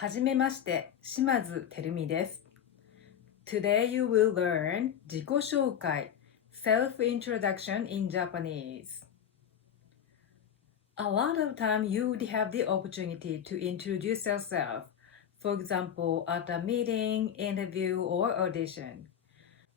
はじめまして、島津てるみです。Today you will learn 自己紹介 self-introduction in Japanese. A lot of time you would have the opportunity to introduce yourself, for example, at a meeting, interview, or audition.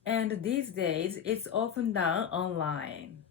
And these days, it's often done online.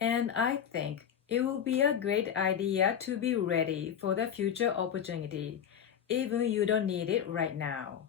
And I think it will be a great idea to be ready for the future opportunity, even you don't need it right now.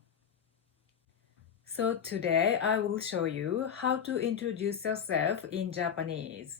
So today I will show you how to introduce yourself in Japanese.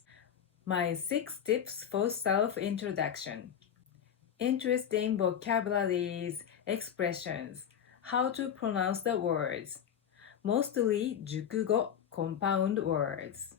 My 6 tips for self-introduction. Interesting vocabularies, expressions, how to pronounce the words. Mostly 熟語 compound words.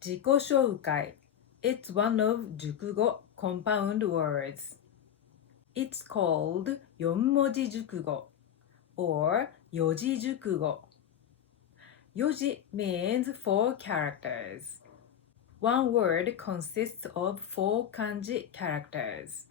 自己紹介 It's one of 熟語 compound words. It's called 四文字熟語 or 四字熟語. Yoji means 4 characters. One word consists of 4 kanji characters.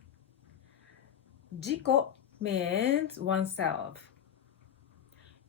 Jiko means oneself.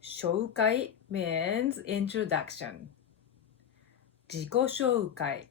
Shoukai means introduction. 自己紹介.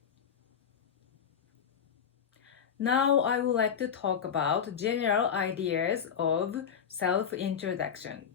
Now I would like to talk about general ideas of self-introduction.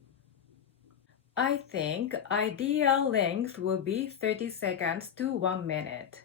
I think ideal length will be 30 seconds to 1 minute.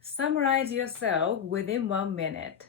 Summarize yourself within 1 minute.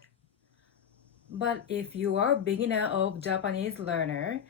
But if you are a beginner of Japanese learner,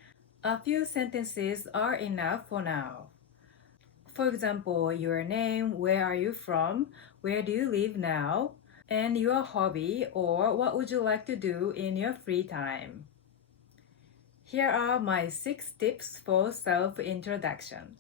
a few sentences are enough for now. For example, your name, where are you from, where do you live now, and your hobby or what would you like to do in your free time. Here are my 6 tips for self-introduction.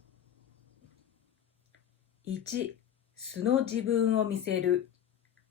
1. 素の自分を見せる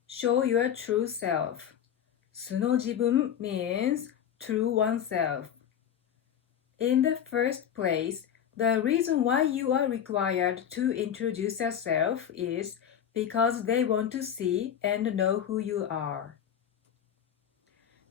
Show your true self. 素の自分 means true oneself. In the first place, the reason why you are required to introduce yourself is because they want to see and know who you are.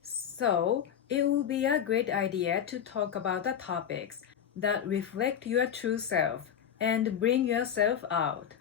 So, it will be a great idea to talk about the topics that reflect your true self and bring yourself out.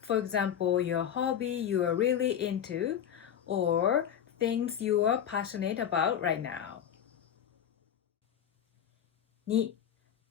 For example, your hobby you are really into or things you are passionate about right now. 2.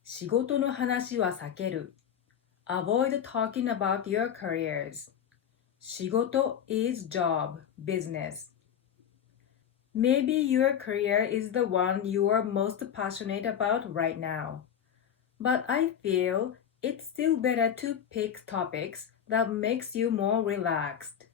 仕事の話は避ける Avoid talking about your careers. 仕事 is job, business. Maybe your career is the one you are most passionate about right now. But I feel it's still better to pick topics that makes you more relaxed.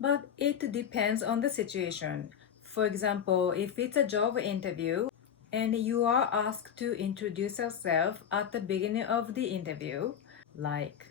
But it depends on the situation. For example, if it's a job interview and you are asked to introduce yourself at the beginning of the interview, like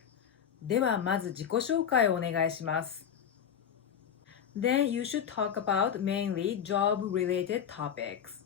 ではまず自己紹介をお願いします Then you should talk about mainly job-related topics.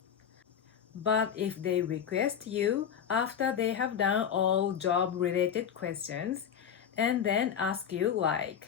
But if they request you after they have done all job-related questions and then ask you like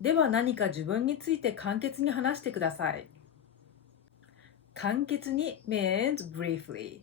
では何か自分について簡潔に話してください。簡潔に means briefly.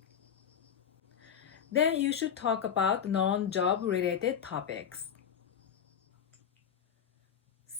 Then you should talk about non-job related topics.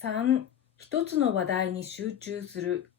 3. 一つの話題に集中する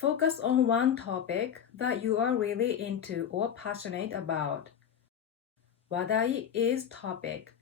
Focus on one topic that you are really into or passionate about. 話題 is topic.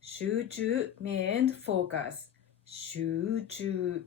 集中 means focus. 集中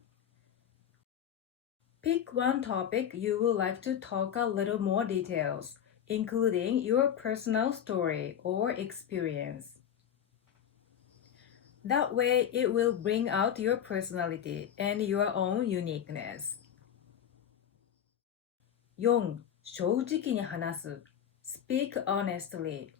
Pick one topic you would like to talk a little more details, including your personal story or experience. That way, it will bring out your personality and your own uniqueness. 4. 正直に話す Speak honestly.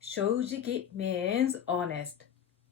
正直 means honest.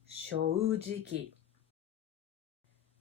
正直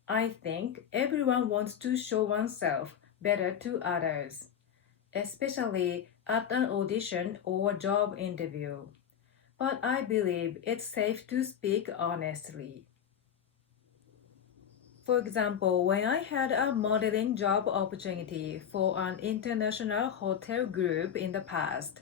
I think everyone wants to show oneself better to others, especially at an audition or job interview. But I believe it's safe to speak honestly. For example, when I had a modeling job opportunity for an international hotel group in the past,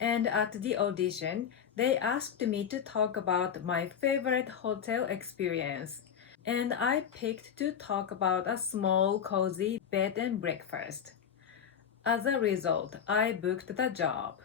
and at the audition, they asked me to talk about my favorite hotel experience, and I picked to talk about a small, cozy bed and breakfast. As a result, I booked the job.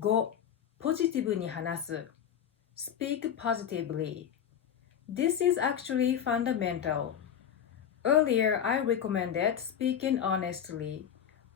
5. ポジティブに話す Speak positively. This is actually fundamental. Earlier, I recommended speaking honestly,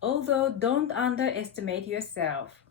although don't underestimate yourself.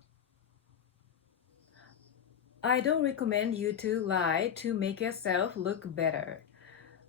I don't recommend you to lie to make yourself look better,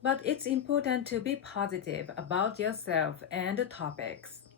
but it's important to be positive about yourself and the topics.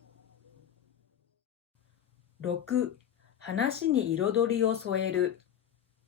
6. 話に彩りを添える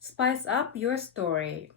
Spice up your story.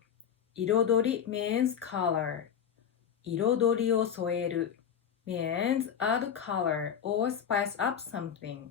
彩り means color. 彩りを添える means add color or spice up something.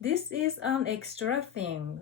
This is an extra thing,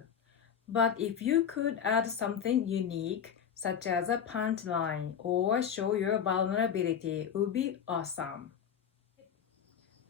but if you could add something unique, such as a punchline or show your vulnerability, would be awesome.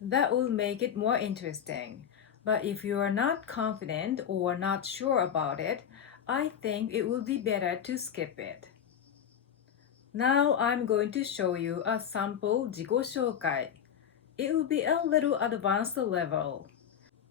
That would make it more interesting. But if you are not confident or not sure about it, I think it would be better to skip it. Now I'm going to show you a sample 自己紹介. It will be a little advanced level.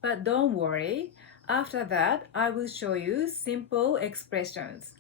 But don't worry, after that I will show you simple expressions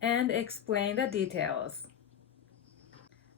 and explain the details.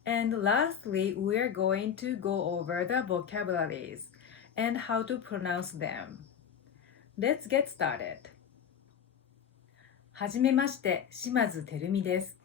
And lastly, we're going to go over the vocabularies and how to pronounce them. Let's get started. はじめまして、島津てるみです。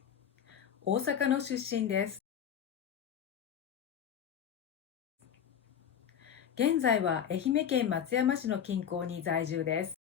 大阪の出身です。現在は愛媛県松山市の近郊に在住です。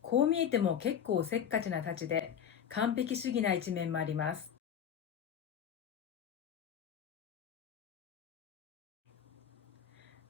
こう見えても結構せっかちなたちで、完璧主義な一面もあります。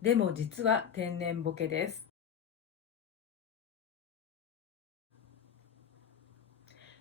でも実は天然ボケです。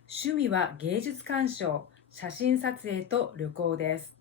趣味は芸術鑑賞、写真撮影と旅行です。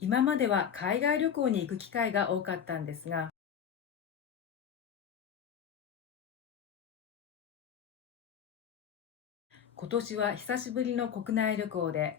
今までは海外旅行に行く機会が多かったんですが、今年は久しぶりの国内旅行で、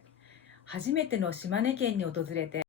初めての島根県に訪れて、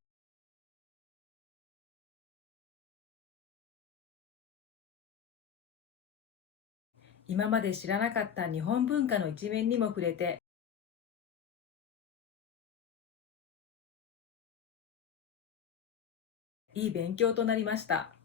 今まで知らなかった日本文化の一面にも触れて、いい勉強となりました。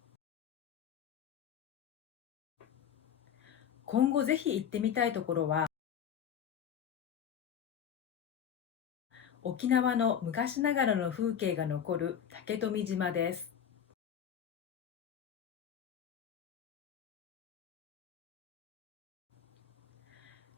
今後ぜひ行ってみたいところは、沖縄の昔ながらの風景が残る竹富島です。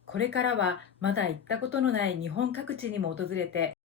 これからはまだ行ったことのない日本各地にも訪れて、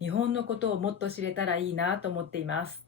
日本のことをもっと知れたらいいなと思っています。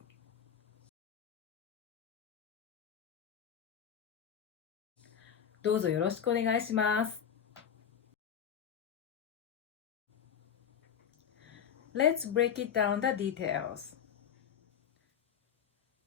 どうぞよろしくお願いします。Let's break it down the details.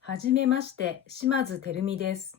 はじめまして、島津てるみです。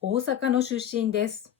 大阪の出身です。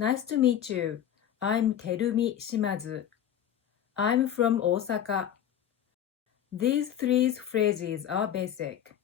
Nice to meet you. I'm Terumi Shimazu. I'm from Osaka. These three phrases are basic.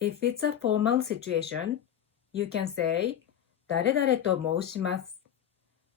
If it's a formal situation, you can say 誰々と申します。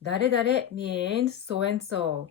誰々 means so and so.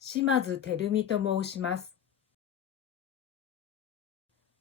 島津てるみと申します。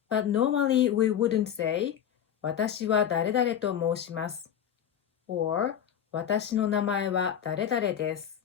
But normally we wouldn't say 私は誰々と申します。or 私の名前は誰々です。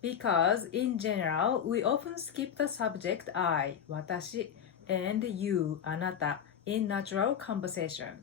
Because in general, we often skip the subject I, 私 and you, あなた in natural conversation.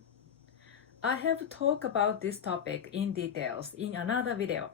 I have talked about this topic in details in another video,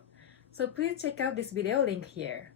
So please check out this video link here.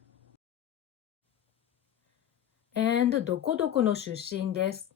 And どこどこの出身です。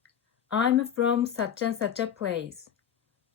I'm from such and such a place.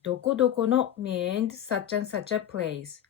どこどこの means such and such a place.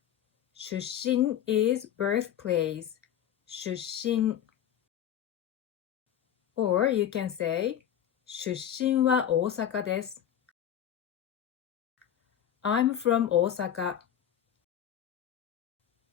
出身 is birthplace. 出身 Or you can say 出身は大阪です。I'm from 大阪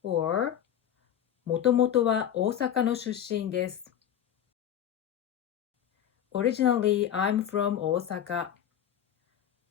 Or もともとは大阪の出身です。Originally, I'm from 大阪。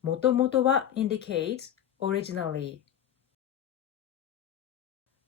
もともとは indicates originally。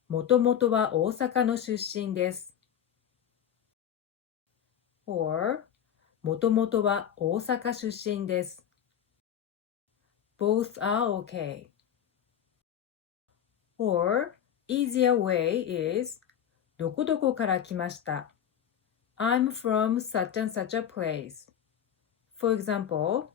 もともとは大阪の出身です。or もともとは大阪出身です。Both are okay. Or easier way is どこどこから来ました。I'm from such and such a place. For example,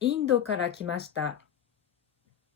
インドから来ました。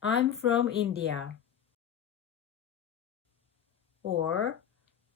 I'm from India. Or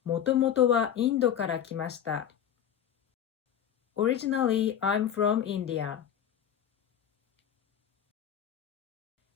もともとはインドから来ました。Originally, I'm from India.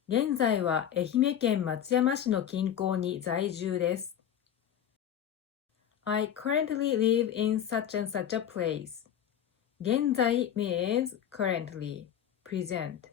現在は愛媛県松山市の近郊に在住です。I currently live in such and such a place. 現在 means currently, present.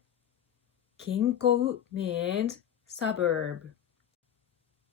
近郊 means suburb.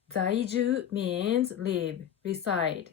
在住 means live, reside.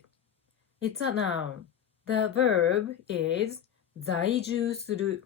It's a noun. The verb is 在住する。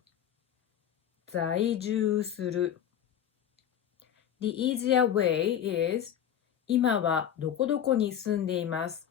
在住する。The easier way is 今はどこどこに住んでいます。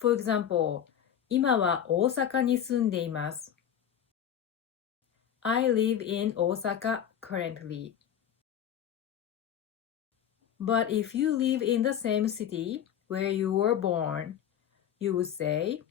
For example, 今は大阪に住んでいます。I live in Osaka currently. But if you live in the same city where you were born, you would say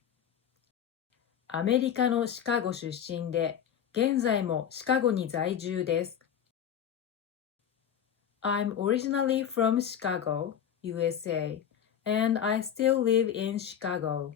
アメリカのシカゴ出身で現在もシカゴに在住です。I'm originally from Chicago, USA, and I still live in Chicago.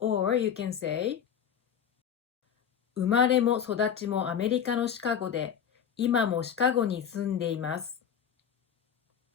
Or you can say 生まれも育ちもアメリカのシカゴで今もシカゴに住んでいます。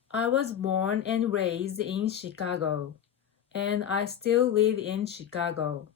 I was born and raised in Chicago, and I still live in Chicago.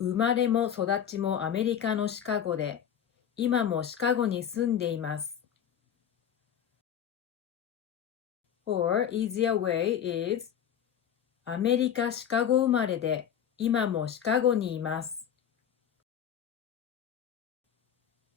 生まれも育ちもアメリカのシカゴで今もシカゴに住んでいます。Or easier way is アメリカ・シカゴ生まれで今もシカゴにいます。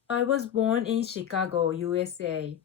I was born in Chicago, USA.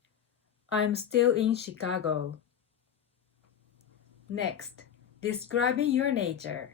I'm still in Chicago. Next, describing your nature.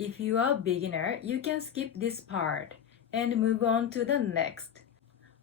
If you are a beginner, you can skip this part and move on to the next.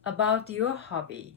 About your hobby.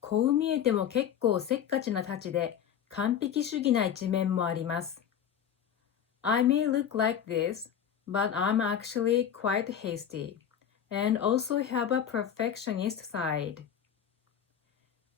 こう見えても結構せっかちなたちで完璧主義な一面もあります。I may look like this, but I'm actually quite hasty and also have a perfectionist side.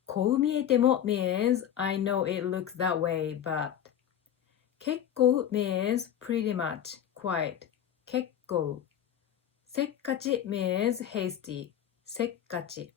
こう見えても means I know it looks that way, but 結構 means pretty much, quite, 結構。せっかち means hasty, せっかち。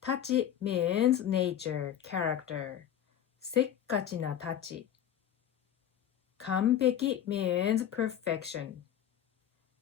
たち means nature, character, せっかちなたち。完璧 means perfection,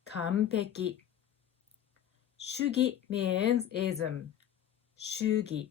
完璧。主義 means ism, 主義。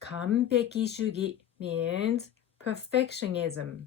完璧主義 means perfectionism.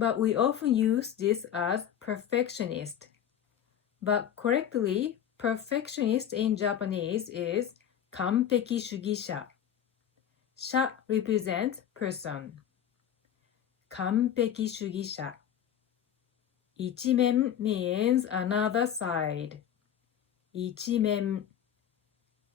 But we often use this as perfectionist. But correctly, perfectionist in Japanese is 完璧主義者。者 represents person. 完璧主義者。一面 means another side. 一面。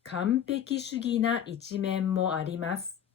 完璧主義な一面もあります。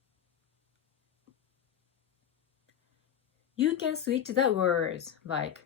You can switch the words like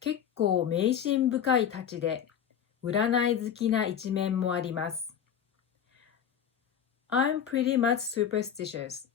結構迷信深いたちで占い好きな一面もあります。I'm pretty much superstitious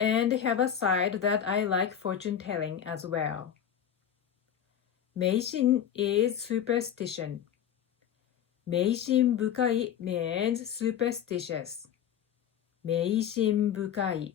and have a side that I like fortune telling as well. 迷信 is superstition. 迷信深い means superstitious. 迷信深い。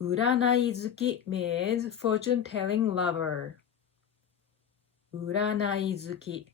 占い好き means fortune telling lover. 占い好き。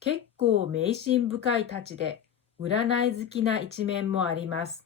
結構迷信深いたちで占い好きな一面もあります。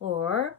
or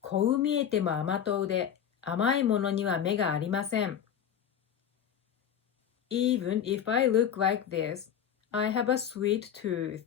こう見えても甘党で甘いものには目がありません。Even if I look like this, I have a sweet tooth,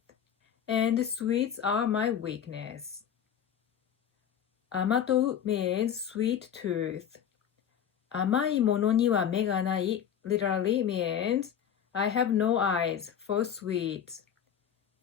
and sweets are my weakness. 甘党 means sweet tooth. 甘いものには目がない literally means I have no eyes for sweets,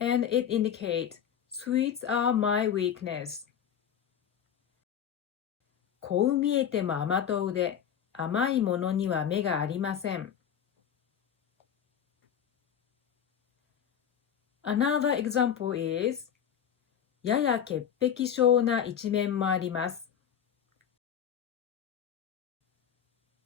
and it indicates sweets are my weakness. こう見えても甘党で甘いものには目がありません。Another example is やや潔癖症な一面もあります。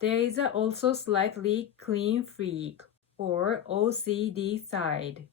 There is a also slightly clean freak or OCD side.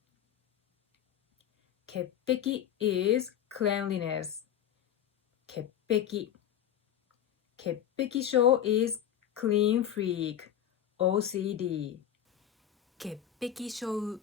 潔癖 is cleanliness. 潔癖。潔癖症 is clean freak, OCD. 潔癖症。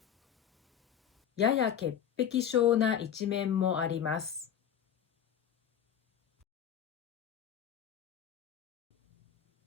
やや潔癖症な一面もあります。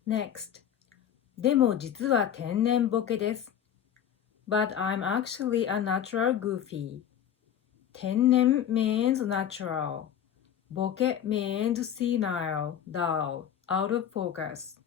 Next. でも実は天然ボケです。But I'm actually a natural goofy. 天然 means natural. ボケ means senile, dull, out of focus.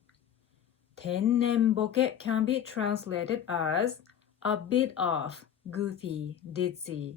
天然ボケ can be translated as a bit off, goofy, ditzy.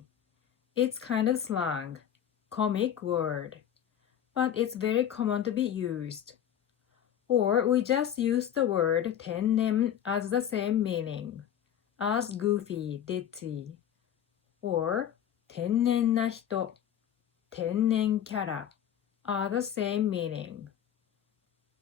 It's kind of slang, comic word, but it's very common to be used. Or we just use the word 天然 as the same meaning, as goofy, ditzy. Or 天然な人、天然キャラ are the same meaning.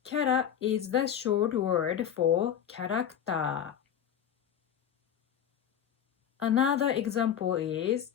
キャラ is the short word for character. Another example is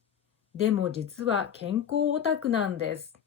でも実は健康オタクなんです。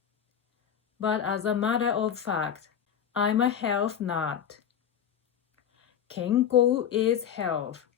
But as a matter of fact, I'm a health nut. 健康 is health.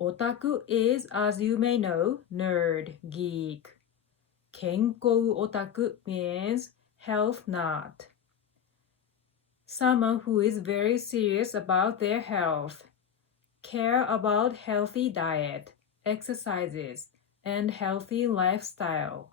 Otaku is, as you may know, nerd, geek. 健康オタク means health nut. Someone who is very serious about their health, care about healthy diet, exercises, and healthy lifestyle.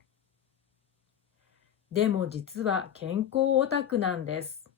でも実は健康オタクなんです。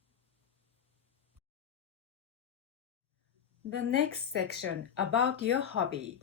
The next section about your hobby.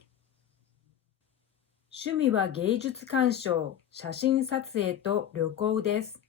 趣味は芸術鑑賞、写真撮影と旅行です。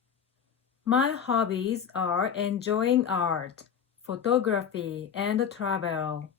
My hobbies are enjoying art, photography, and travel.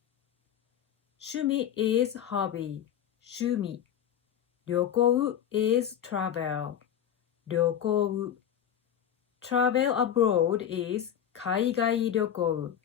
趣味 is hobby, 趣味。旅行 is travel, 旅行。Travel abroad is 海外旅行。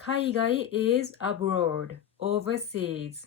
海外 is abroad, overseas.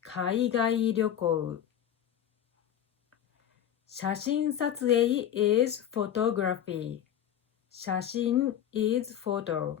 海外旅行。写真撮影 is photography. 写真 is photo.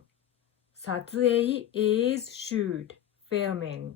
撮影 is shoot, filming.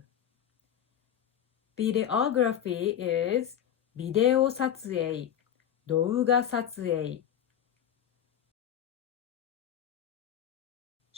Videography is ビデオ撮影、動画撮影。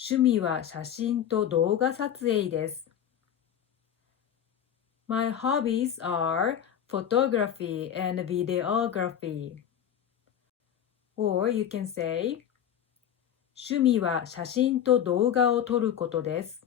趣味は写真と動画撮影です。My hobbies are photography and videography. Or you can say, 趣味は写真と動画を撮ることです。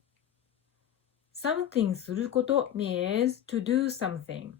Something すること means to do something.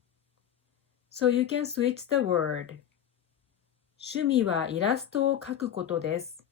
So you can switch the word. 趣味はイラストを描くことです。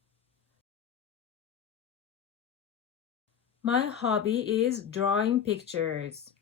My hobby is drawing pictures.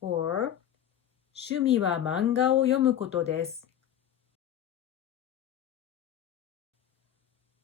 or 趣味は漫画を読むことです。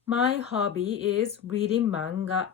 My hobby is reading manga.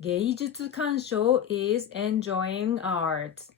芸術鑑賞 is enjoying art.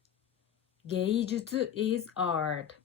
芸術 is art.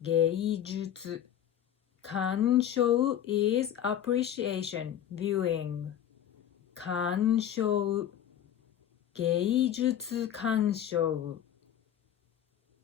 芸術。鑑賞 is appreciation, viewing. 鑑賞。芸術鑑賞。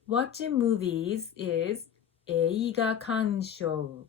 Watching movies is 映画鑑賞。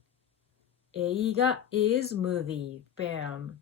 映画 is movie, film.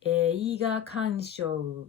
映画鑑賞。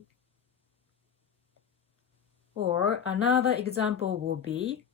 Or another example would be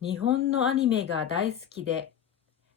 日本のアニメが大好きで、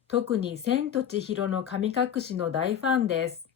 特に千と千尋の神隠しの大ファンです。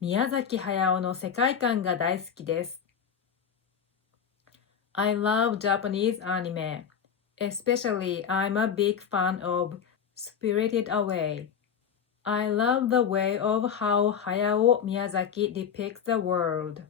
宮崎駿の世界観が大好きです。I love Japanese anime. Especially, I'm a big fan of Spirited Away. I love the way of how Hayao Miyazaki depicts the world.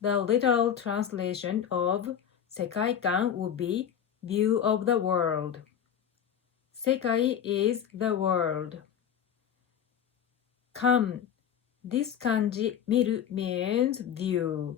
The literal translation of 世界観 would be view of the world. 世界 is the world. 観 this 漢字見る means view.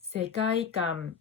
世界観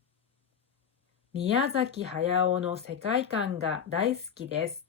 宮崎駿の世界観が大好きです。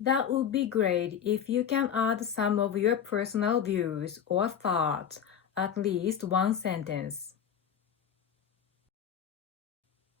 That would be great if you can add some of your personal views or thoughts, at least one sentence.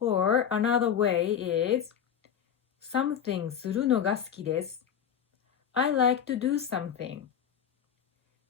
Or another way is something するのが好きです。I like to do something.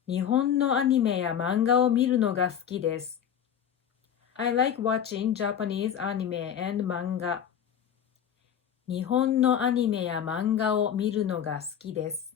日本のアニメや漫画を見るのが好きです。I like watching Japanese anime and manga. 日本のアニメや漫画を見るのが好きです。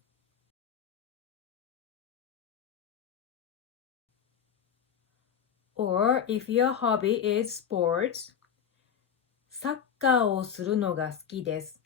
Or if your hobby is sports, サッカーをするのが好きです。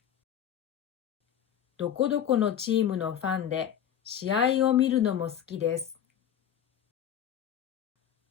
どこどこのチームのファンで試合を見るのも好きです。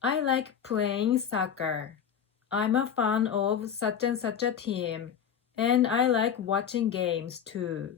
I like playing soccer. I'm a fan of such and such a team, and I like watching games too.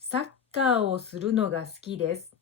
サッカーをするのが好きです。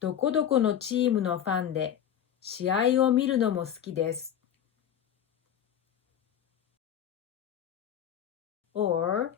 どこどこのチームのファンで試合を見るのも好きです。or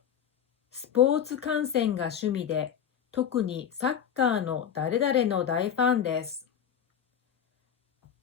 スポーツ観戦が趣味で、特にサッカーの誰々の大ファンです。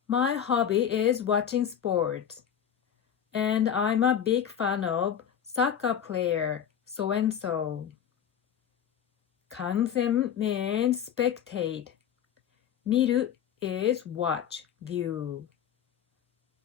My hobby is watching sports, and I'm a big fan of soccer player so and so. 観戦 means spectate. 見る is watch, view.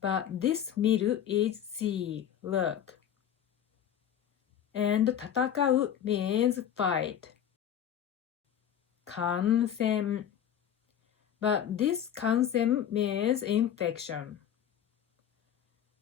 But this 見る is see, look. And 戦う means fight. 感染 But this 感染 means infection.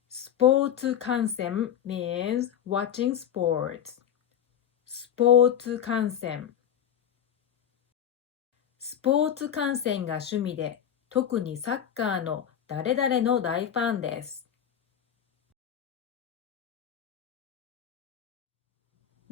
スポーツ観戦 means watching sports. スポーツ観戦スポーツ観戦が趣味で、特にサッカーの誰々の大ファンです。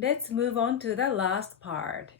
Let's move on to the last part.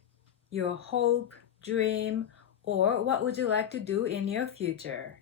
Your hope, dream, or what would you like to do in your future?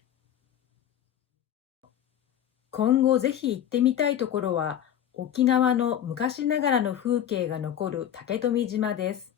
今後ぜひ行ってみたいところは、沖縄の昔ながらの風景が残る竹富島です。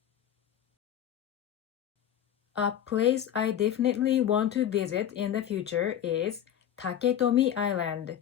A place I definitely want to visit in the future is Taketomi Island,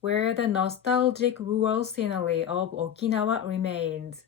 where the nostalgic rural scenery of Okinawa remains.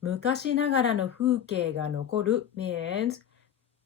昔ながらの風景が残る means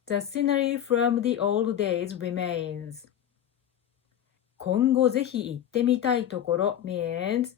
the scenery from the old days remains. 今後ぜひ行ってみたいところ means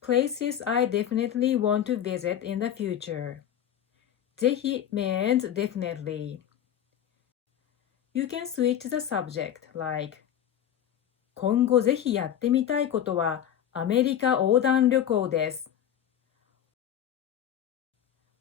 places I definitely want to visit in the future. ぜひ means definitely. You can switch the subject like 今後ぜひやってみたいことはアメリカ横断旅行です。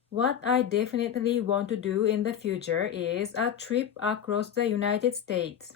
What I definitely want to do in the future is a trip across the United States.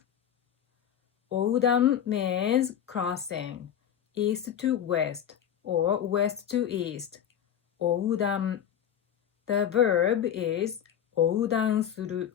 横断 means crossing, east to west or west to east. 横断 The verb is 横断する。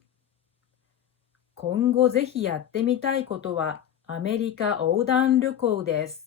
今後ぜひやってみたいことはアメリカ横断旅行です。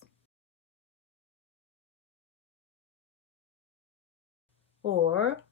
or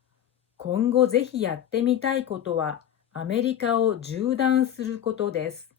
今後ぜひやってみたいことはアメリカを縦断することです。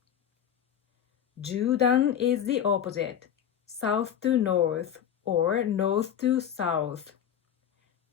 縦断 is the opposite, south to north or north to south.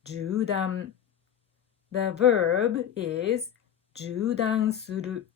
縦断 The verb is 縦断する。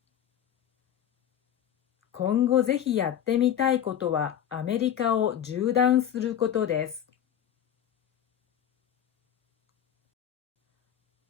今後ぜひやってみたいことはアメリカを縦断することです。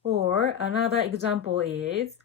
Or another example is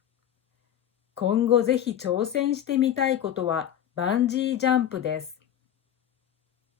今後ぜひ挑戦してみたいことはバンジージャンプです。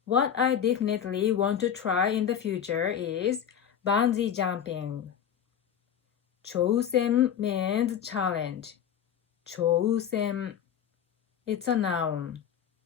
What I definitely want to try in the future is bungee jumping. 挑戦 means challenge. 挑戦 It's a noun.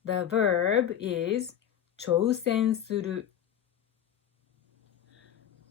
The verb is 挑戦する。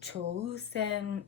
挑戦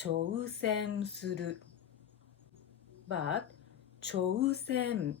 挑戦する。But 挑戦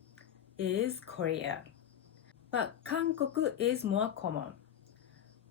is Korea. But韓国 is more common.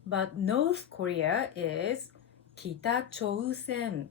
But North Korea is 北朝鮮。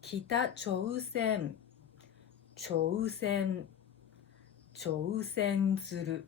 北朝鮮。挑戦。挑戦する。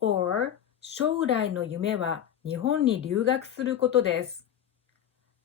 or 将来の夢は日本に留学することです。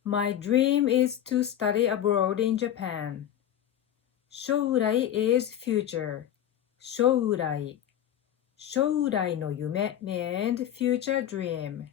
My dream is to study abroad in Japan. 将来 is future. 将来。将来の夢 means future dream.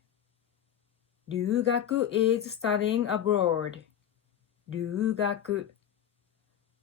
留学 is studying abroad. 留学。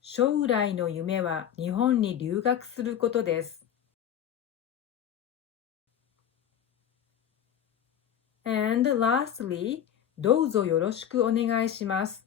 将来の夢は日本に留学することです。And lastly, どうぞよろしくお願いします。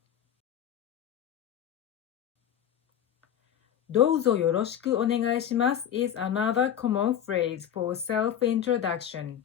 どうぞよろしくお願いします is another common phrase for self-introduction.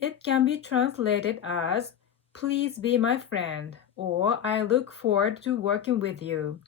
It can be translated as Please be my friend or I look forward to working with you.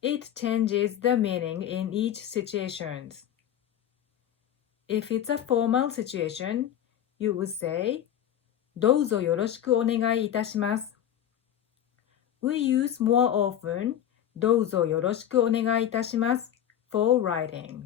It changes the meaning in each situation. If it's a formal situation, you would say どうぞよろしくお願いいたします。We use more often どうぞよろしくお願いいたします for writing.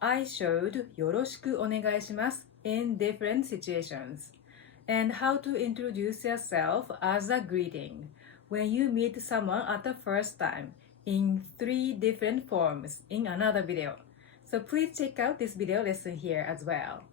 I showed よろしくお願いします in different situations and how to introduce yourself as a greeting when you meet someone at the first time in 3 different forms in another video. So please check out this video lesson here as well.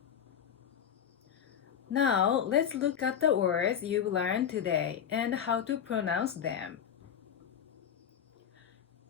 Now, let's look at the words you've learned today and how to pronounce them.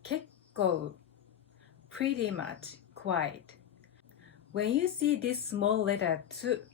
結構 pretty much, quite. When you see this small letter つ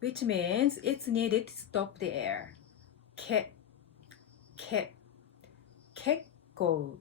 which means it's needed to stop the air. け結構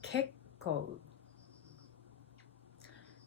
結構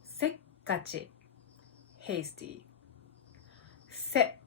せっかち hasty せ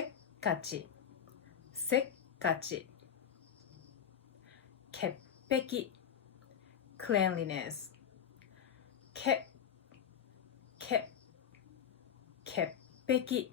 っかちせっかち潔癖 cleanliness 潔癖潔癖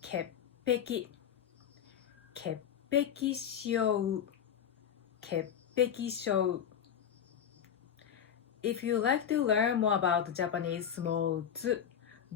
潔癖症潔癖症 If you like to learn more about Japanese small つ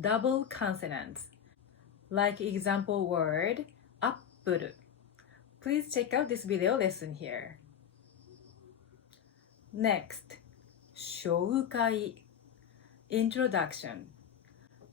double consonants, like example word apple, please check out this video lesson here. Next, 紹介 introduction.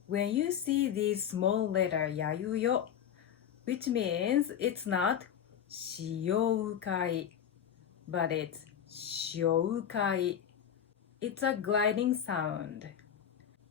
When you see this small letter やゆよ which means it's not 試用会 but it's 紹介. It's a gliding sound.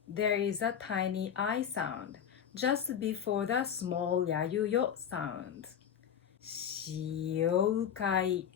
There is a tiny I sound just before the small やゆよ sound. 紹介、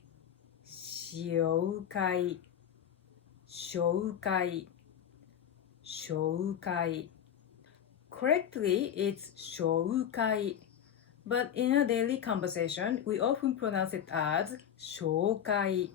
紹介、紹介、紹介. Correctly, it's 紹介. But in a daily conversation, we often pronounce it as 紹介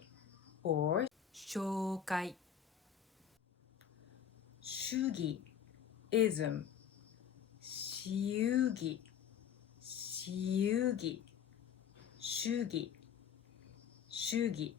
or 紹介. 主義 ism 主義主義主義主義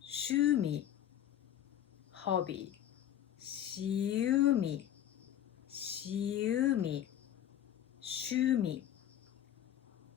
趣味 hobby 趣味趣味趣味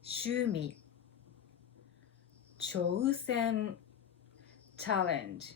趣味挑戦 challenge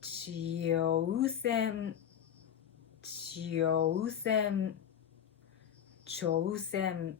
挑戦挑戦挑戦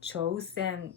挑戦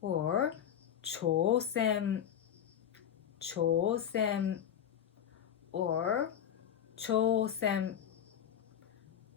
or 挑戦挑戦 or 挑戦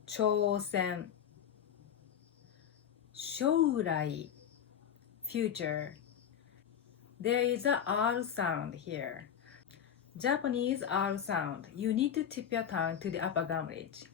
挑戦将来 future. There is a R sound here. Japanese R sound. You need to tip your tongue to the upper gum ridge.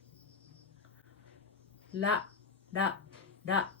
ら、ら、ら、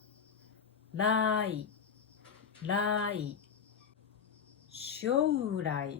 来、来、将来、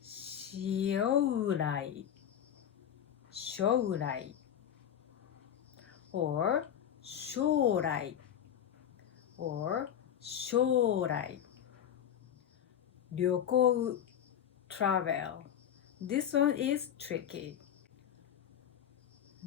将来、将来 or 将来 or 将来旅行 travel. This one is tricky.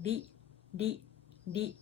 り、り、り、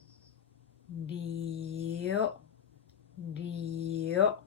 りよ、りよ、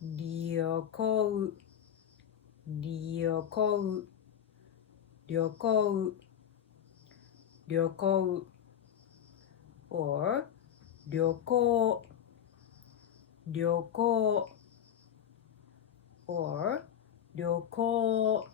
旅行、旅行、旅行、旅行 or 旅行、旅行 or 旅行、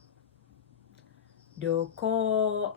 旅行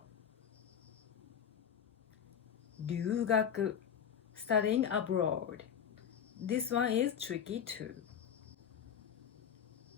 留学 studying abroad. This one is tricky too.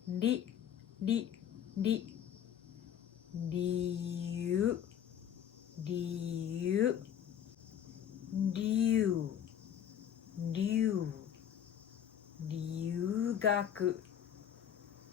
り、り、り、理由、理由、留、留、留学、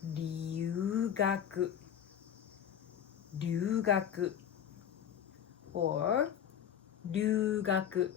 留学、留学 or 留学.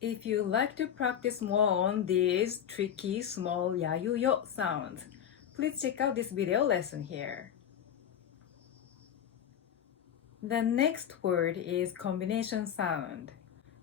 If you like to practice more on these tricky small やゆよ sounds, please check out this video lesson here. The next word is combination sound.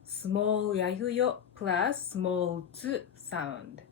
Small やゆよ plus small つ sound.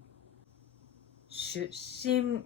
出身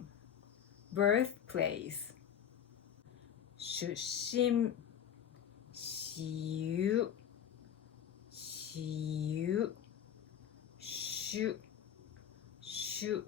birthplace. 出身私有私有主主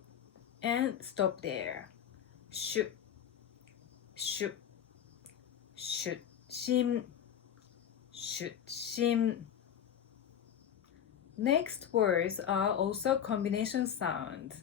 and stop there. 出出出身出身 Next words are also combination sounds.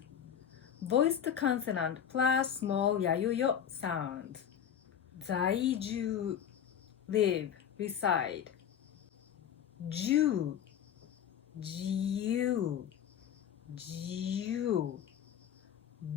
Voiced consonant plus small やゆよ sounds. 在住 live, reside. 住自由自由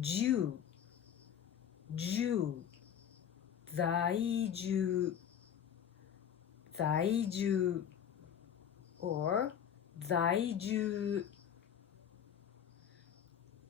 住住在住在住 or 在住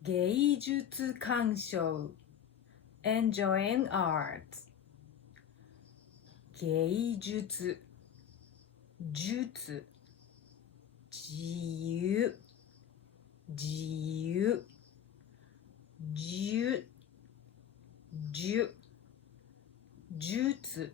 芸術鑑賞 enjoying arts 芸術術自由自由術術術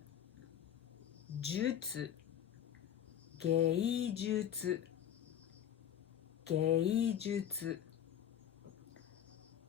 術芸術芸術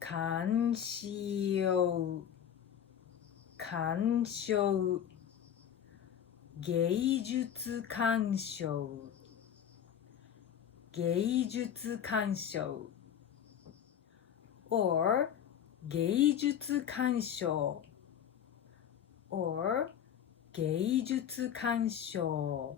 鑑賞鑑賞芸術鑑賞芸術鑑賞 or 芸術鑑賞 or 芸術鑑賞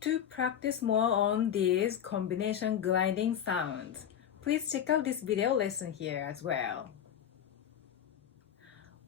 To practice more on these combination gliding sounds, please check out this video lesson here as well.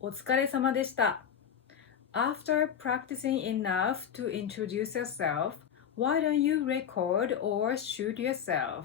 お疲れ様でした。After practicing enough to introduce yourself, why don't you record or shoot yourself?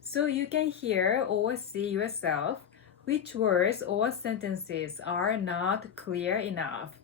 So you can hear or see yourself which words or sentences are not clear enough.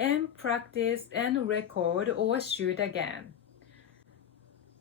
And practice and record or shoot again.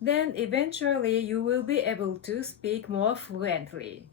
Then eventually you will be able to speak more fluently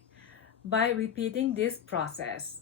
by repeating this process.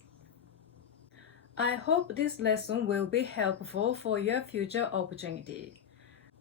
I hope this lesson will be helpful for your future opportunity.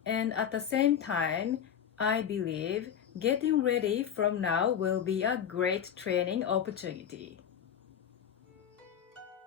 And at the same time, I believe getting ready from now will be a great training opportunity.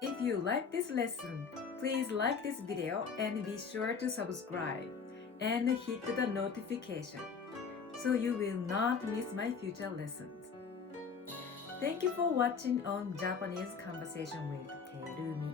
If you like this lesson, please like this video and be sure to subscribe and hit the notification so you will not miss my future lessons. Thank you for watching on Japanese Conversation with Terumi.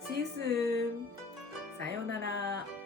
See you soon! さようなら。